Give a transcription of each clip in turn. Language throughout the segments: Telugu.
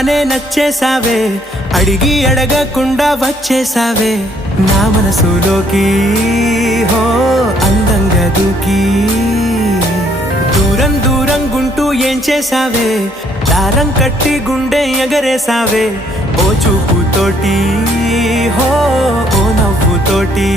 చూడగానే నచ్చేసావే, అడిగి అడగకుండా వచ్చేసావే నా మనసులోకి. హో అందంగా దూకి దూరం దూరం గుంటూ ఏం చేసావే, దారం కట్టి గుండె ఎగరేసావే ఓ చూపుతోటి, హో ఓ నవ్వుతోటి.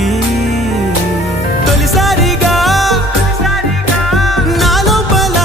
తొలిసారిగా నా లోపల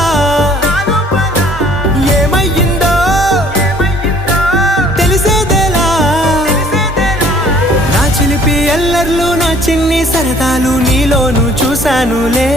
ఏమయ్యిందో తెలిసేదేలా. నా చిలిపి ఎల్లర్లు నా చిన్ని సరదాలు నీలోను చూశానులే.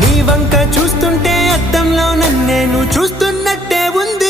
నీ వంక చూస్తుంటే అద్దంలో నన్నేను చూస్తున్నట్టే ఉంది.